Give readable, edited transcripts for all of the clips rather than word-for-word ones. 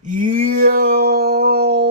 Yo,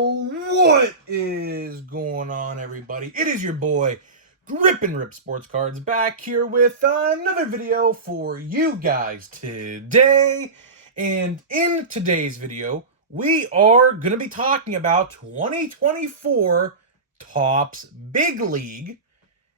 what is going on, everybody? It is your boy, Grip and Rip Sports Cards, back here with another video for you guys today. And in today's video, we are going to be talking about 2024 Topps Big League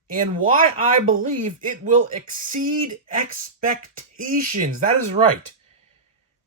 and why I believe it will exceed expectations. That is right.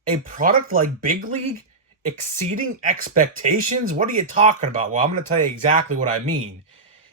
A product like Big League exceeding expectations? What are you talking about? Well, I'm going to tell you exactly what I mean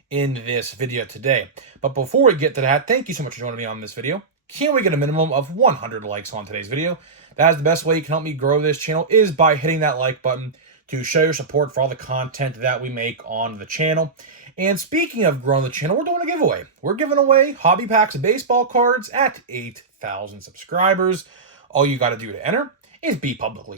in this video today. But before we get to that, thank you so much for joining me on this video. Can we get a minimum of 100 likes on today's video? That is the best way you can help me grow this channel, is by hitting that like button to show your support for all the content that we make on the channel. And speaking of growing the channel, we're doing a giveaway. We're giving away hobby packs of baseball cards at 8,000 subscribers. All you got to do to enter is be publicly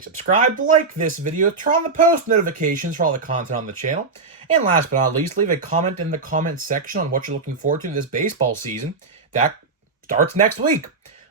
subscribed, like this video, turn on the post notifications for all the content on the channel, and last but not least, leave a comment in the comment section on what you're looking forward to this baseball season. That starts next week.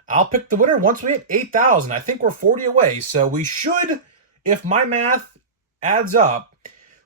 I'll pick the winner once we hit 8,000. I think we're 40 away, so we should, if my math adds up,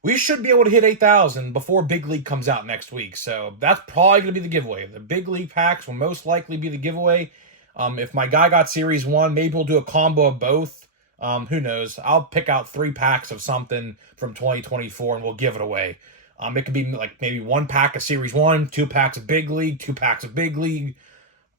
we should be able to hit 8,000 before Big League comes out next week. So that's probably going to be the giveaway. The Big League packs will most likely be the giveaway. If my guy got Series 1, maybe we'll do a combo of both. Who knows? I'll pick out 3 packs of something from 2024 and we'll give it away. It could be like maybe 1 pack of Series 1, 2 packs of Big League, 2 packs of Big League,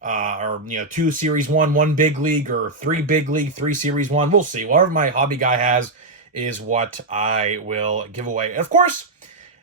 or 2 Series 1, 1 Big League, or 3 Big League, 3 Series 1. We'll see. Whatever my hobby guy has is what I will give away. And of course,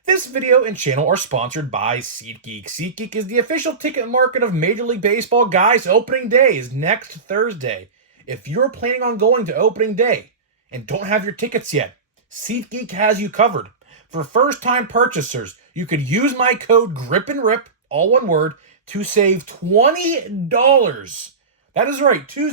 this video and channel are sponsored by SeatGeek. SeatGeek is the official ticket market of Major League Baseball. Guys, opening day is next Thursday. If you're planning on going to opening day and don't have your tickets yet, SeatGeek has you covered. For first-time purchasers, you could use my code GRIPANDRIP, all one word, to save $20. That is right, 20,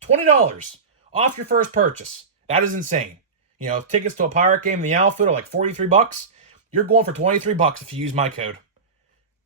$20 off your first purchase. That is insane. Tickets to a Pirate game in the outfield are like $43. You're going for $23 if you use my code.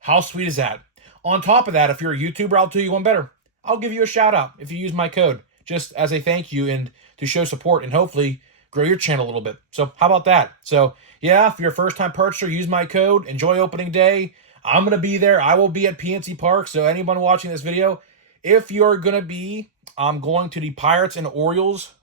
How sweet is that? On top of that, if you're a YouTuber, I'll do you one better. I'll give you a shout out if you use my code, just as a thank you and to show support and hopefully grow your channel a little bit. So how about that? So yeah, if you're a first time purchaser, use my code. Enjoy opening day. I'm going to be there. I will be at PNC Park. So anyone watching this video, if you're going to be going to the Pirates and Orioles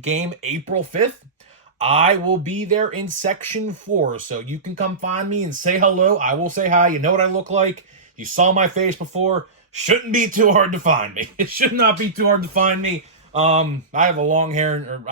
game April 5th, I will be there in Section 4, so you can come find me and say hello. I will say hi. You know what I look like. You saw my face before. Shouldn't be too hard to find me. It should not be too hard to find me. I have long hair and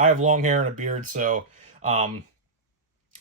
a beard, so it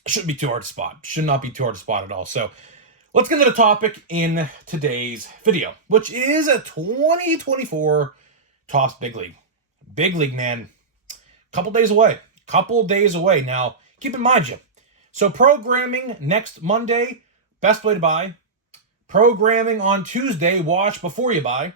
shouldn't be too hard to spot. Should not be too hard to spot at all. So let's get into the topic in today's video, which is a 2024 Topps Big League. Big League, man. Couple days away. Now, keep in mind, so programming next Monday, best way to buy. Programming on Tuesday, watch before you buy.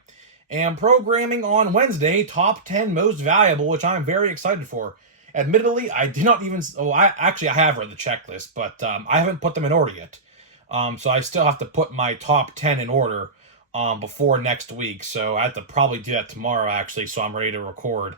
And programming on Wednesday, top 10 most valuable, which I'm very excited for. Admittedly, I did not even, I have read the checklist, but I haven't put them in order yet. So I still have to put my top 10 in order before next week. So I have to probably do that tomorrow, actually, so I'm ready to record.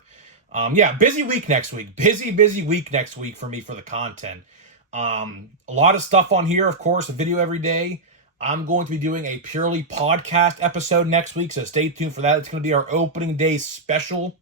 Busy week next week. Busy week next week for me for the content. A lot of stuff on here, of course, a video every day. I'm going to be doing a purely podcast episode next week, so stay tuned for that. It's going to be our opening day special.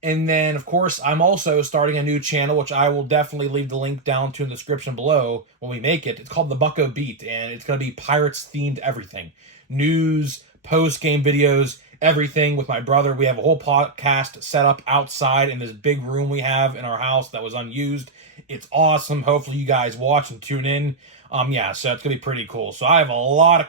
And then, of course, I'm also starting a new channel, which I will definitely leave the link down to in the description below when we make it. It's called The Bucko Beat, and it's going to be Pirates-themed everything. News, post-game videos, everything with my brother. We have a whole podcast set up outside in this big room we have in our house that was unused. It's awesome. Hopefully you guys watch and tune in. So it's going to be pretty cool. So I have a lot of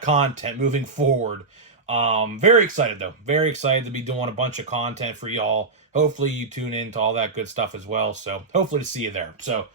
content moving forward. Very excited, though. Very excited to be doing a bunch of content for y'all. Hopefully you tune in to all that good stuff as well. So hopefully to see you there. So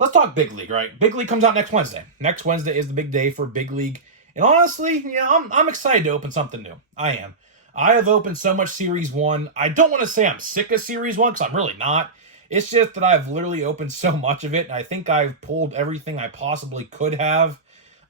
let's talk Big League, right? Big League comes out next Wednesday. Next Wednesday is the big day for Big League. And honestly, I'm excited to open something new. I am. I have opened so much Series 1. I don't want to say I'm sick of Series 1 because I'm really not. It's just that I've literally opened so much of it, and I think I've pulled everything I possibly could have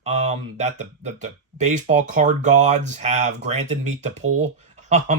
that the baseball card gods have granted me to pull.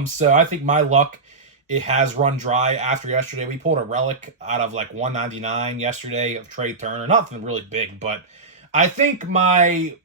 So I think my luck it has run dry after yesterday. We pulled a relic out of like 199 yesterday of Trey Turner. Nothing really big, but I think my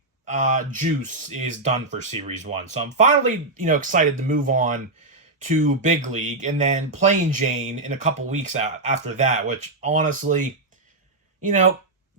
juice is done for Series 1. So I'm finally, excited to move on to Big League and then Plain Jane in a couple weeks after that, which honestly,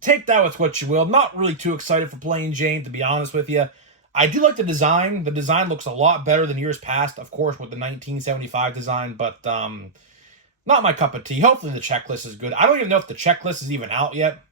take that with what you will. I'm not really too excited for Plain Jane, to be honest with you. I do like the design. The design looks a lot better than years past, of course, with the 1975 design, but not my cup of tea. Hopefully the checklist is good. I don't even know if the checklist is even out yet,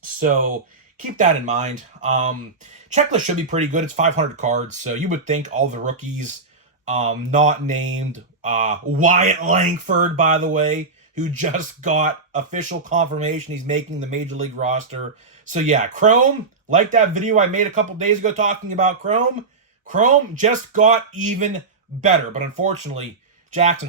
so keep that in mind. Checklist should be pretty good. It's 500 cards, so you would think all the rookies not named Wyatt Langford, by the way, who just got official confirmation he's making the Major League roster. So yeah, Chrome, like that video I made a couple days ago talking about Chrome just got even better. But unfortunately, Jackson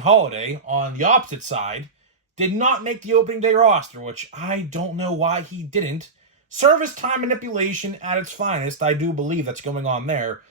Holliday, on the opposite side, did not make the opening day roster, which I don't know why he didn't. Service time manipulation at its finest, I do believe that's going on there.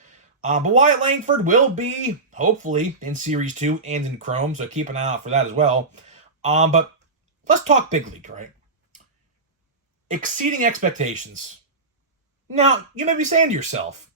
But Wyatt Langford will be, hopefully, in Series 2 and in Chrome, so keep an eye out for that as well. But let's talk Big League, right? Exceeding expectations. Now, you may be saying to yourself,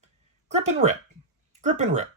grip and rip.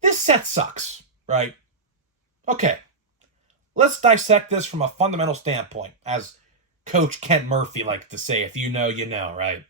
This set sucks, right? Okay, let's dissect this from a fundamental standpoint, as Coach Kent Murphy likes to say, if you know, you know, right?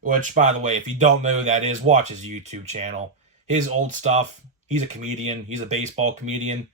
Which, by the way, if you don't know who that is, watch his YouTube channel. His old stuff, he's a comedian. He's a baseball comedian.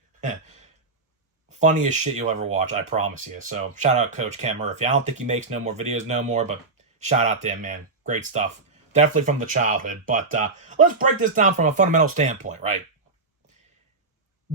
Funniest shit you'll ever watch, I promise you. So, shout out Coach Kent Murphy. I don't think he makes no more videos no more, but shout out to him, man. Great stuff. Definitely from the childhood. But let's break this down from a fundamental standpoint, right?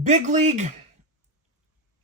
Big League,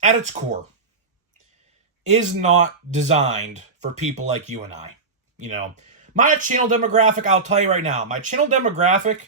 at its core, is not designed for people like you and I. My channel demographic, I'll tell you right now, my channel demographic,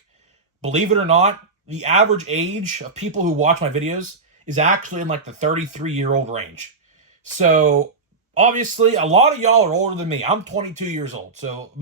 believe it or not, the average age of people who watch my videos is actually in like the 33-year-old range. So, obviously, a lot of y'all are older than me. I'm 22 years old. So,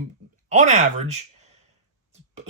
on average,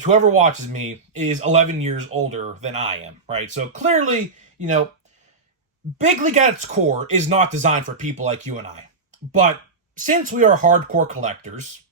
whoever watches me is 11 years older than I am, right? So, clearly, Big League at its core is not designed for people like you and I. But since we are hardcore collectors,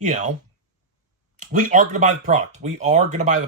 we are going to buy the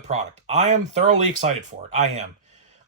product. I am thoroughly excited for it. I am.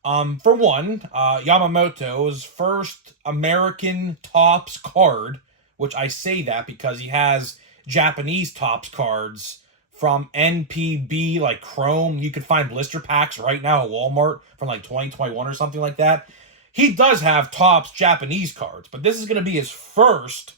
For one, Yamamoto's first American Topps card, which I say that because he has Japanese Topps cards from NPB, like Chrome. You could find blister packs right now at Walmart from like 2021 or something like that. He does have Topps Japanese cards, but this is going to be his first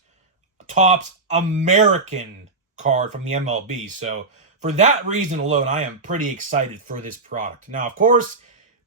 Topps American card from the MLB. So for that reason alone, I am pretty excited for this product. Now, of course,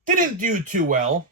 didn't do too well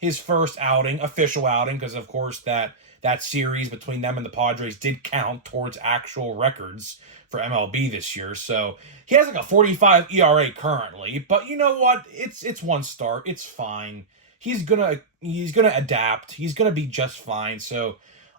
his first outing, official outing, because of course that series between them and the Padres did count towards actual records for MLB this year. So he has like a 45 ERA currently, but you know what? It's one start. It's fine. He's gonna adapt. He's gonna be just fine. So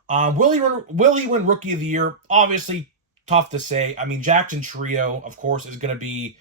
will he win Rookie of the Year? Obviously, tough to say. I mean, Jackson Trio, of course, is gonna be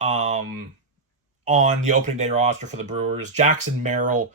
on the opening day roster for the Brewers. Jackson Merrill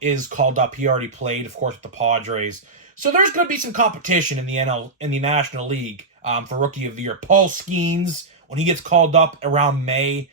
is called up. He already played, of course, with the Padres. So there's going to be some competition in the National League for Rookie of the Year. Paul Skeens, when he gets called up around May,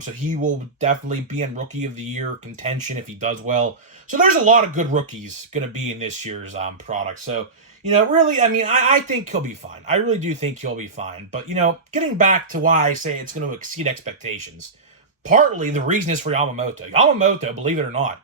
so he will definitely be in Rookie of the Year contention if he does well. So there's a lot of good rookies going to be in this year's product. So, really, I mean, I think he'll be fine. I really do think he'll be fine. But, getting back to why I say it's going to exceed expectations, partly the reason is for Yamamoto. Yamamoto, believe it or not,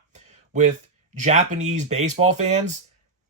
with Japanese baseball fans,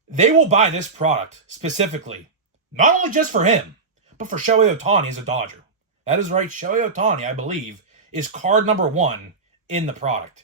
they will buy this product specifically, not only just for him, but for Shohei Ohtani as a Dodger. That is right, Shohei Ohtani, I believe, is card number 1 in the product.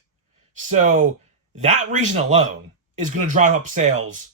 So that reason alone is going to drive up sales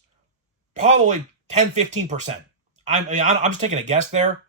probably 10-15%. I'm just taking a guess there,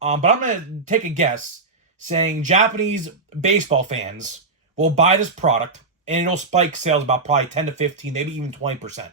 but I'm going to take a guess saying Japanese baseball fans will buy this product and it'll spike sales about probably 10 to 15, maybe even 20%.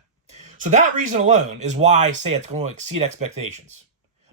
So that reason alone is why I say it's going to exceed expectations.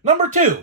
Number 2,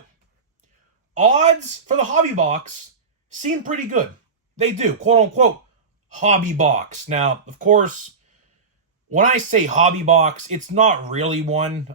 odds for the hobby box seem pretty good. They do, quote unquote, hobby box. Now, of course, when I say hobby box, it's not really one,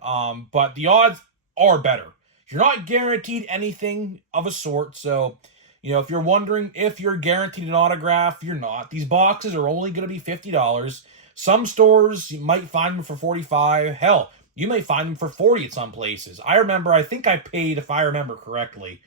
but the odds are better. You're not guaranteed anything of a sort, so if you're wondering if you're guaranteed an autograph, you're not. These boxes are only going to be $50. Some stores you might find them for 45. Hell, you may find them for 40 at some places. I think I paid, if I remember correctly,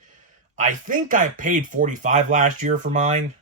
I think I paid 45 last year for mine,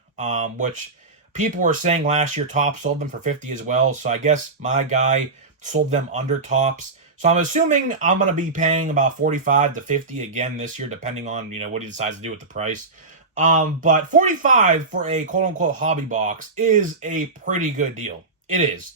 which people were saying last year Topps sold them for 50 as well. So I guess my guy sold them under Topps. So I'm assuming I'm going to be paying about 45 to 50 again this year, depending on, what he decides to do with the price. But 45 for a quote-unquote hobby box is a pretty good deal. It is.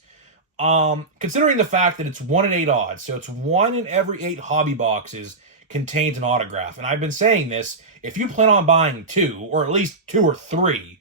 Considering the fact that it's 1 in 8 odds, so it's 1 in every 8 hobby boxes contains an autograph. And I've been saying this, if you plan on buying 2, or at least 2 or 3,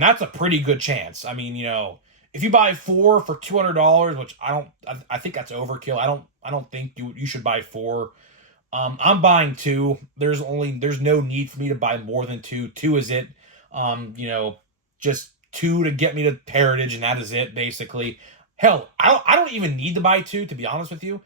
that's a pretty good chance. I mean, if you buy 4 for $200, which I think that's overkill. I don't think you should buy 4. I'm buying 2. There's no need for me to buy more than 2. 2 is it. Just 2 to get me to Heritage, and that is it, basically. Hell, I don't even need to buy 2, to be honest with you,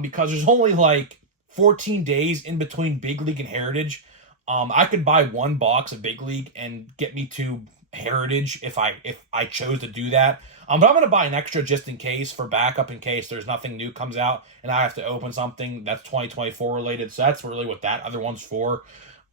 because there's only like 14 days in between Big League and Heritage. I could buy 1 box of Big League and get me to Heritage if I chose to do that. But I'm going to buy an extra just in case, for backup, in case there's nothing new comes out and I have to open something that's 2024 related. So that's really what that other one's for.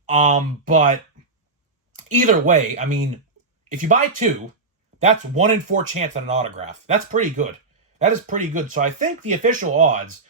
But either way, I mean, if you buy 2, that's 1 in 4 chance at an autograph. That's pretty good. That is pretty good. So I think the official odds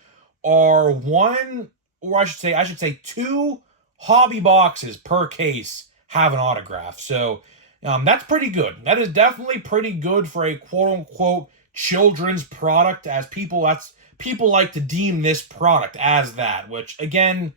are 1, or I should say 2 hobby boxes per case have an autograph. So that's pretty good. That is definitely pretty good for a quote-unquote children's product, as people like to deem this product as that, which, again,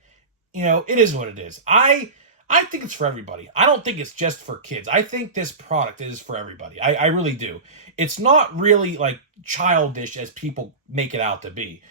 it is what it is. I think it's for everybody. I don't think it's just for kids. I think this product is for everybody. I really do. It's not really like childish as people make it out to be.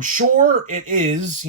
Sure, it is,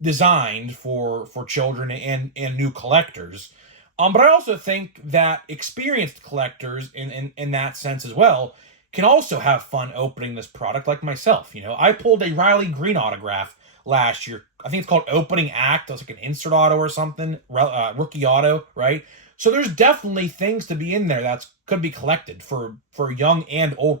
designed for children and new collectors. But I also think that experienced collectors in that sense as well can also have fun opening this product, like myself. I pulled a Riley Green autograph last year. I think it's called Opening Act. It's like an insert auto or something, rookie auto, right? So there's definitely things to be in there that could be collected for young and old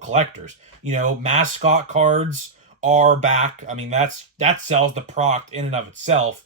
collectors. Mascot cards are back. I mean, that sells the product in and of itself.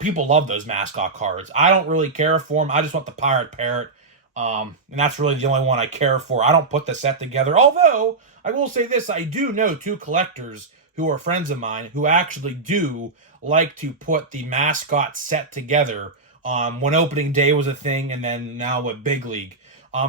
People love those mascot cards. I don't really care for them. I just want the Pirate Parrot. And that's really the only one I care for. I don't put the set together. Although, I will say this, I do know 2 collectors who are friends of mine who actually do like to put the mascot set together when opening day was a thing, and then now with Big League.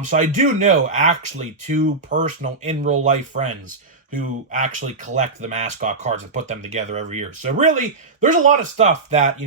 So I do know actually 2 personal in real life friends who actually collect the mascot cards and put them together every year. So really, there's a lot of stuff that,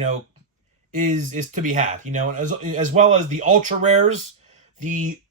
is to be had, and as well as the ultra rares, the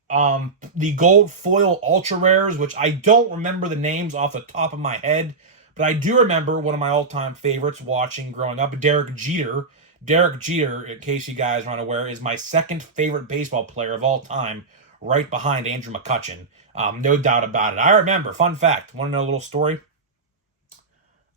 gold foil ultra rares, which I don't remember the names off the top of my head, but I do remember one of my all-time favorites watching growing up, Derek Jeter. Derek Jeter, in case you guys aren't aware, is my second favorite baseball player of all time, right behind Andrew McCutchen. No doubt about it. I remember, fun fact, want to know a little story?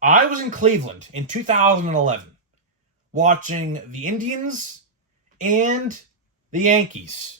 I was in Cleveland in 2011 watching the Indians and the Yankees.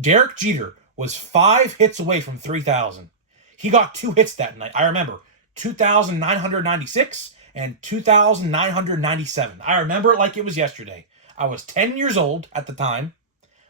Derek Jeter was 5 hits away from 3,000. He got 2 hits that night. I remember 2,996 and 2,997. I remember it like it was yesterday. I was 10 years old at the time.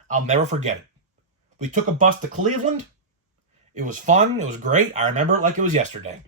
I'll never forget it. We took a bus to Cleveland. It was fun. It was great. I remember it like it was yesterday.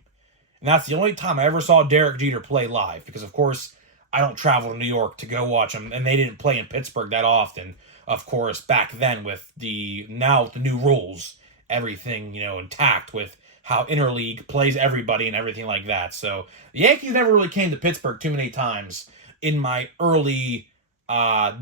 And that's the only time I ever saw Derek Jeter play live, because, of course, I don't travel to New York to go watch him, and they didn't play in Pittsburgh that often. Of course, back then with the new rules, everything, intact with how interleague plays everybody and everything like that. So the Yankees never really came to Pittsburgh too many times in my early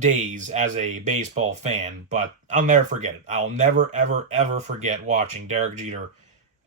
days as a baseball fan, but I'll never forget it. I'll never, ever, ever forget watching Derek Jeter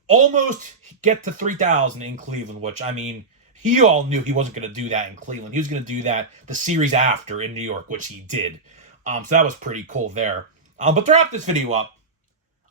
almost get to 3,000 in Cleveland, which, I mean, he all knew he wasn't going to do that in Cleveland. He was going to do that the series after in New York, which he did. So that was pretty cool there. But to wrap this video up,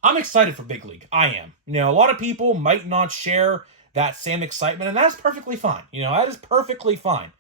I'm excited for Big League. I am. You know, a lot of people might not share that same excitement, and that's perfectly fine. You know, that is perfectly fine.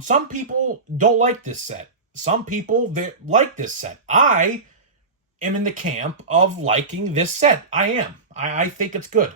Some people don't like this set. Some people they like this set. I am in the camp of liking this set. I am. I think it's good.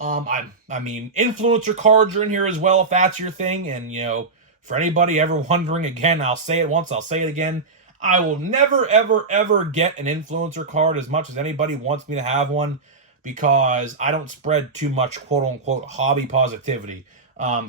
I mean, influencer cards are in here as well if that's your thing. And you know, for anybody ever wondering, again, I'll say it once, I'll say it again. I will never, ever, ever get an influencer card as much as anybody wants me to have one because I don't spread too much quote unquote hobby positivity.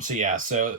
So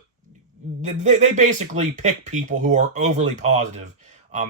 they basically pick people who are overly positive.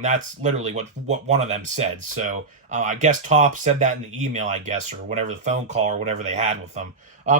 That's literally what one of them said. So I guess Top said that in the email, I guess, or whatever, the phone call or whatever they had with them.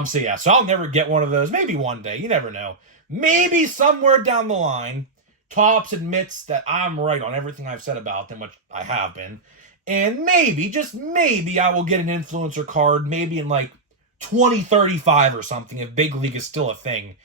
So I'll never get one of those. Maybe one day, you never know. Maybe somewhere down the line, Tops admits that I'm right on everything I've said about them, which I have been. And maybe, just maybe, I will get an influencer card, maybe in like 2035 or something, if Big League is still a thing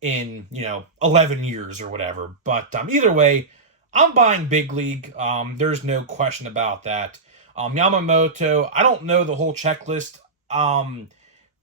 in, 11 years or whatever. But either way, I'm buying Big League. There's no question about that. Yamamoto, I don't know the whole checklist.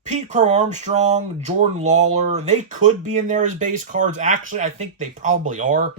Pete Crow Armstrong, Jordan Lawler, they could be in there as base cards. Actually, I think they probably are,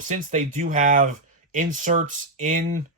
since they do have inserts in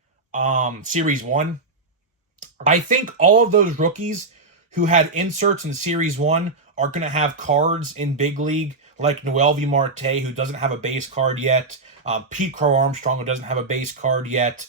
Series 1. I think all of those rookies who had inserts in Series 1 are going to have cards in Big League, like Noelvi Marte, who doesn't have a base card yet, Pete Crow Armstrong, who doesn't have a base card yet,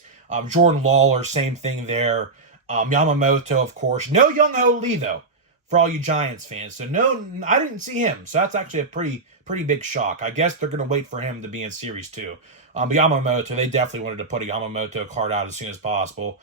Jordan Lawler, same thing there, Yamamoto, of course. No Young-Ho Lee, though, for all you Giants fans. So no, I didn't see him. So that's actually a pretty big shock. I guess they're going to wait for him to be in Series 2. But Yamamoto, they definitely wanted to put a Yamamoto card out as soon as possible.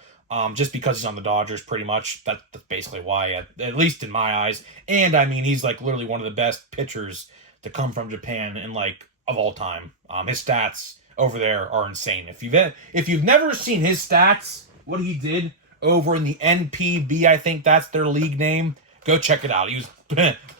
Just because he's on the Dodgers, pretty much. That's basically why, at least in my eyes. And, I mean, he's, like, literally one of the best pitchers to come from Japan in, like, of all time. His stats over there are insane. If you've never seen his stats, what he did over in the NPB, I think that's their league name, go check it out. He was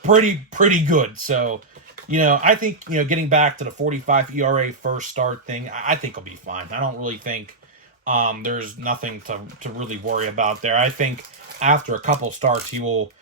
pretty good. So, I think, getting back to the 45 ERA first start thing, I think he'll be fine. I don't really think there's nothing to really worry about there. I think after a couple starts, he will,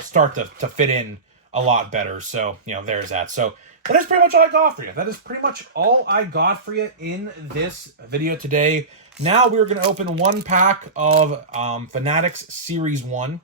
start to fit in a lot better. So, there's that. So that is pretty much all I got for you. That is pretty much all I got for you in this video today. Now we're going to open one pack of Fanatics Series 1.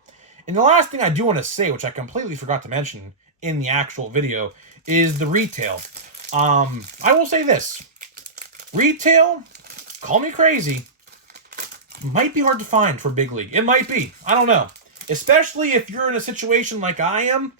And the last thing I do want to say, which I completely forgot to mention in the actual video, is the retail. I will say this. Retail, call me crazy, might be hard to find for Big League. It might be. I don't know. Especially if you're in a situation like I am,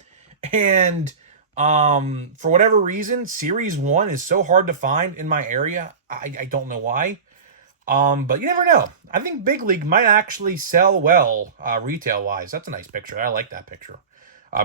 and for whatever reason, Series 1 is so hard to find in my area. I don't know why. But you never know. I think Big League might actually sell well, retail-wise. That's a nice picture. I like that picture.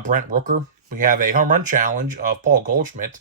Brent Rooker. We have a home run challenge of Paul Goldschmidt.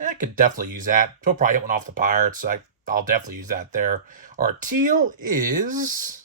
I could definitely use that. He'll probably hit one off the Pirates, so I'll definitely use that there. Our teal is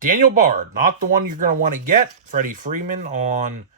Daniel Bard. Not the one you're going to want to get. Freddie Freeman on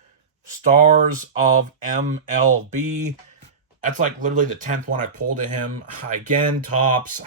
Stars of MLB. That's like literally the 10th one I pulled to him. Again, Tops.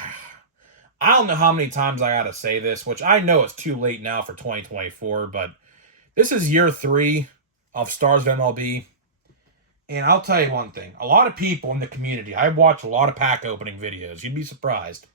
I don't know how many times I gotta say this, which I know it's too late now for 2024, but this is year 3 of Stars of MLB. And I'll tell you one thing. A lot of people in the community, I watch a lot of pack opening videos. You'd be surprised.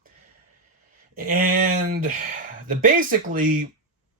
And basically,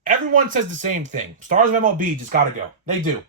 everyone says the same thing. Stars of MLB just gotta go. They do.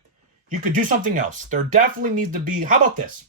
You could do something else. There definitely needs to be... How about this?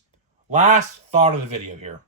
Last thought of the video here.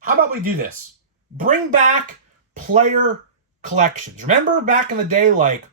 How about we do this? Bring back player collections. Remember back in the day, like,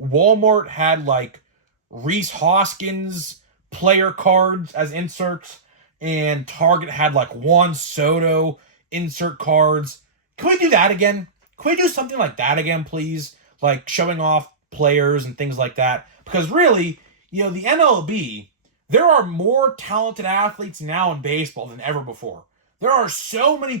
Walmart had, like, Rhys Hoskins player cards as inserts, and Target had, like, Juan Soto insert cards. Can we do that again? Can we do something like that again, please? Like, showing off players and things like that. Because really, the MLB, there are more talented athletes now in baseball than ever before. There are so many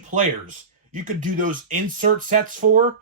players you could do those insert sets for,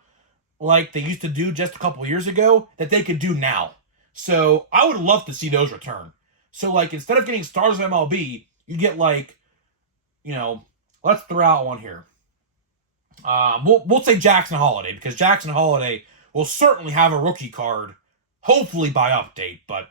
like they used to do just a couple years ago, that they could do now. So I would love to see those return. So, like, instead of getting Stars of MLB, you get, like, let's throw out one here. We'll say Jackson Holiday, because Jackson Holiday will certainly have a rookie card, hopefully by update. But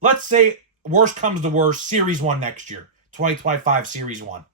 let's say worst comes to worst, Series 1 next year, 2025 Series 1.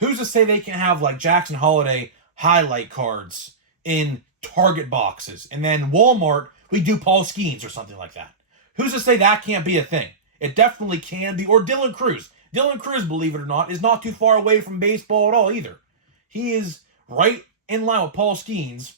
Who's to say they can have like Jackson Holiday highlight cards in Target boxes, and then Walmart, we do Paul Skeens or something like that? Who's to say that can't be a thing? It definitely can be. Or Dylan Cruz. Dylan Cruz, believe it or not, is not too far away from baseball at all either. He is right in line with Paul Skeens,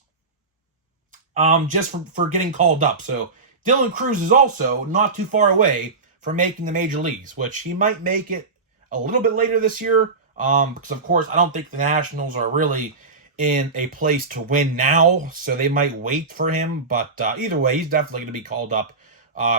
just for getting called up. So Dylan Cruz is also not too far away from making the major leagues, which he might make it a little bit later this year. Because of course, I don't think the Nationals are really in a place to win now, so they might wait for him. But either way, he's definitely going to be called up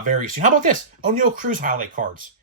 very soon. How about this? Oneil Cruz highlight cards.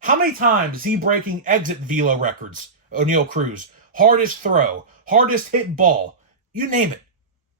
How many times is he breaking exit velo records? Oneil Cruz. Hardest throw, hardest hit ball, you name it.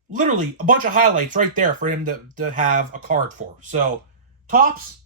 Literally a bunch of highlights right there for him to have a card for. So, Topps,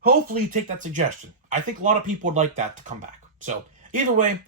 hopefully you take that suggestion. I think a lot of people would like that to come back. So, either way,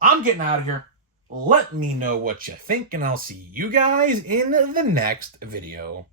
I'm getting out of here. Let me know what you think, and I'll see you guys in the next video.